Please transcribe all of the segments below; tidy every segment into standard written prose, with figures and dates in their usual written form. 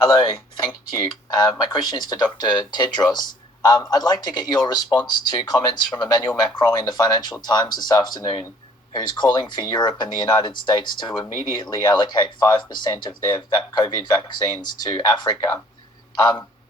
Hello, thank you. My question is for Dr. Tedros. I'd like to get your response to comments from Emmanuel Macron in the Financial Times this afternoon, who's calling for Europe and the United States to immediately allocate 5% of their COVID vaccines to Africa.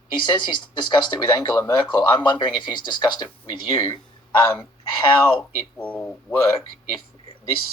He says he's discussed it with Angela Merkel. I'm wondering if he's discussed it with you, how it will work if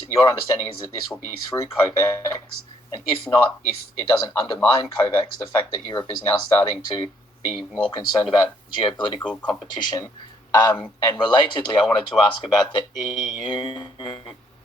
your understanding is that this will be through COVAX, and if not, if it doesn't undermine COVAX, the fact that Europe is now starting to be more concerned about geopolitical competition. And relatedly, I wanted to ask about the EU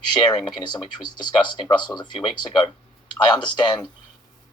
sharing mechanism, which was discussed in Brussels a few weeks ago. I understand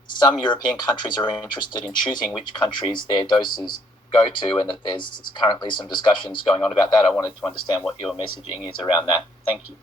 some European countries are interested in choosing which countries their doses go to, and that there's currently some discussions going on about that. I wanted to understand what your messaging is around that. Thank you.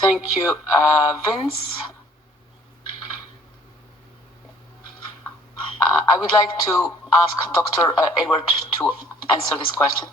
Thank you. Vince? I would like to ask Dr. Edward to answer this question.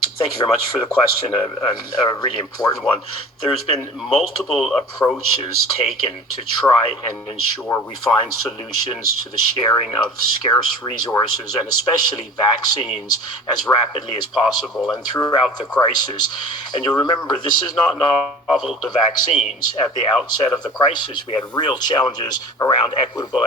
Thank you very much for the question, a really important one. There's been multiple approaches taken to try and ensure we find solutions to the sharing of scarce resources, and especially vaccines, as rapidly as possible and throughout the crisis. And you'll remember, this is not novel to vaccines. At the outset of the crisis, we had real challenges around equitable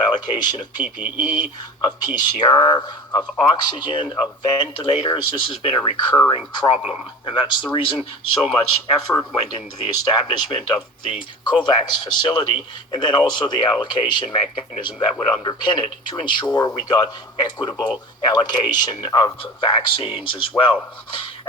allocation of PPE, of PCR, of oxygen, of ventilators. This has been a recurring problem, and that's the reason so much effort went into the establishment of the COVAX facility, and then also the allocation mechanism that would underpin it to ensure we got equitable allocation of vaccines as well.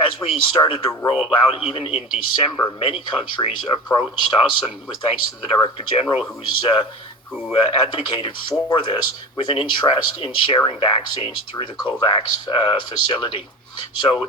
As we started to roll out, even in December, many countries approached us, and with thanks to the Director General who advocated for this, with an interest in sharing vaccines through the COVAX facility. So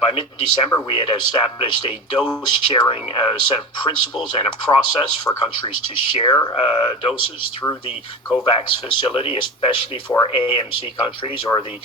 by mid-December, we had established a dose-sharing set of principles and a process for countries to share doses through the COVAX facility, especially for AMC countries or the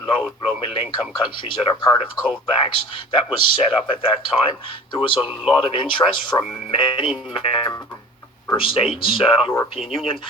low-middle-income countries that are part of COVAX. That was set up at that time. There was a lot of interest from many member states, European Union,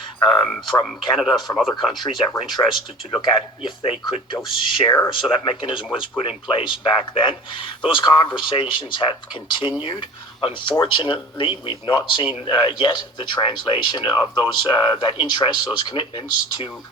from Canada, from other countries that were interested to look at if they could dose share. So that mechanism was put in place back then. Those conversations have continued. Unfortunately, we've not seen yet the translation of those that interest, those commitments to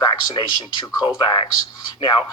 vaccination to COVAX. Now,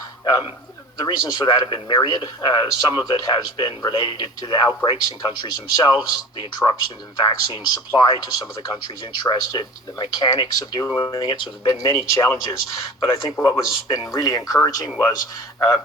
the reasons for that have been myriad. Some of it has been related to the outbreaks in countries themselves, the interruptions in vaccine supply to some of the countries interested, the mechanics of doing it. So there have been many challenges. But I think what has been really encouraging was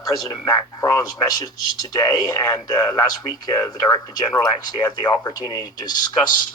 President Macron's message today. And last week, the Director General actually had the opportunity to discuss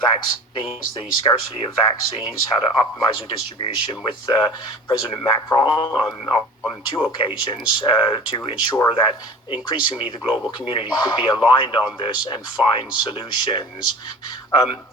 vaccines, the scarcity of vaccines, how to optimize their distribution with President Macron on two occasions to ensure that increasingly the global community could be aligned on this and find solutions.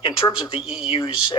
In terms of the EU's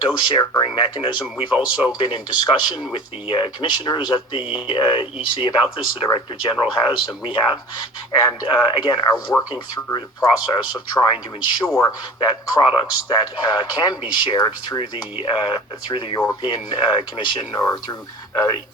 dose sharing mechanism, we've also been in discussion with the commissioners at the EC about this. The Director General has, and we have, and again, are working through the process of trying to ensure that products that can be shared through the European Commission or through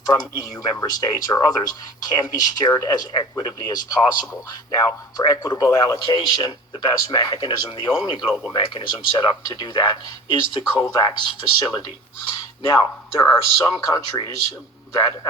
from EU member states or others can be shared as equitably as possible. Now, for equitable allocation, the best mechanism, the only global mechanism set up to do that, is the COVAX facility. Now, there are some countries that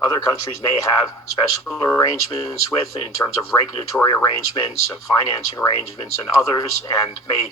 other countries may have special arrangements with in terms of regulatory arrangements, financing arrangements, and others, and may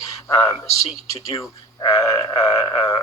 seek to do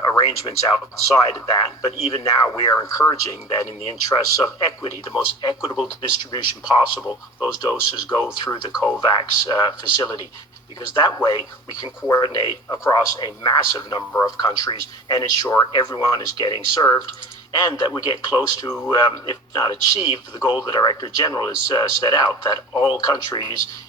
arrangements outside of that. But even now, we are encouraging that in the interests of equity, the most equitable distribution possible, those doses go through the COVAX facility, because that way we can coordinate across a massive number of countries and ensure everyone is getting served, and that we get close to, if not achieve, the goal the Director General has set out, that all countries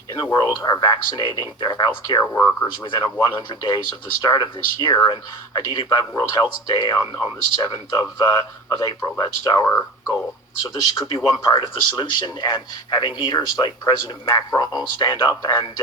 in the world are vaccinating their healthcare workers within 100 days of the start of this year, and ideally by World Health Day on the 7th of April. That's our goal. So this could be one part of the solution, and having leaders like President Macron stand up and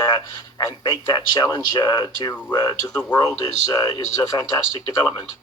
make that challenge to the world is a fantastic development.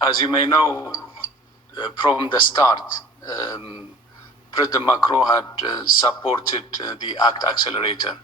As you may know, from the start, President Macron had supported the ACT Accelerator.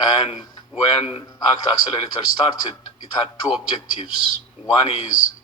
And when ACT Accelerator started, it had two objectives. One is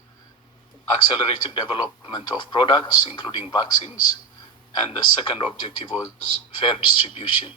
accelerated development of products, including vaccines. And the second objective was fair distribution.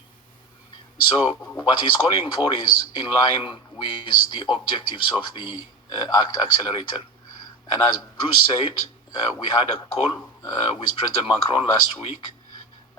So what he's calling for is in line with the objectives of the ACT Accelerator. And as Bruce said, we had a call with President Macron last week,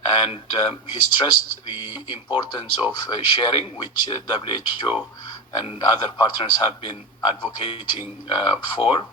and he stressed the importance of sharing, which WHO and other partners have been advocating for.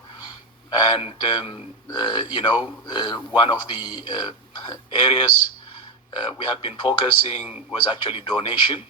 And, one of the areas we have been focusing was actually donation.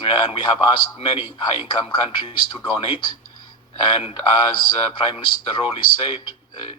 And we have asked many high-income countries to donate. And as Prime Minister Rowley said,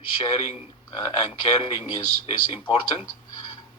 sharing and caring is important.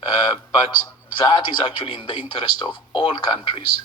But that is actually in the interest of all countries.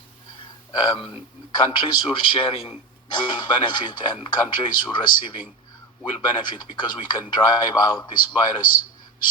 Countries who are sharing will benefit, and countries who are receiving will benefit, because we can drive out this virus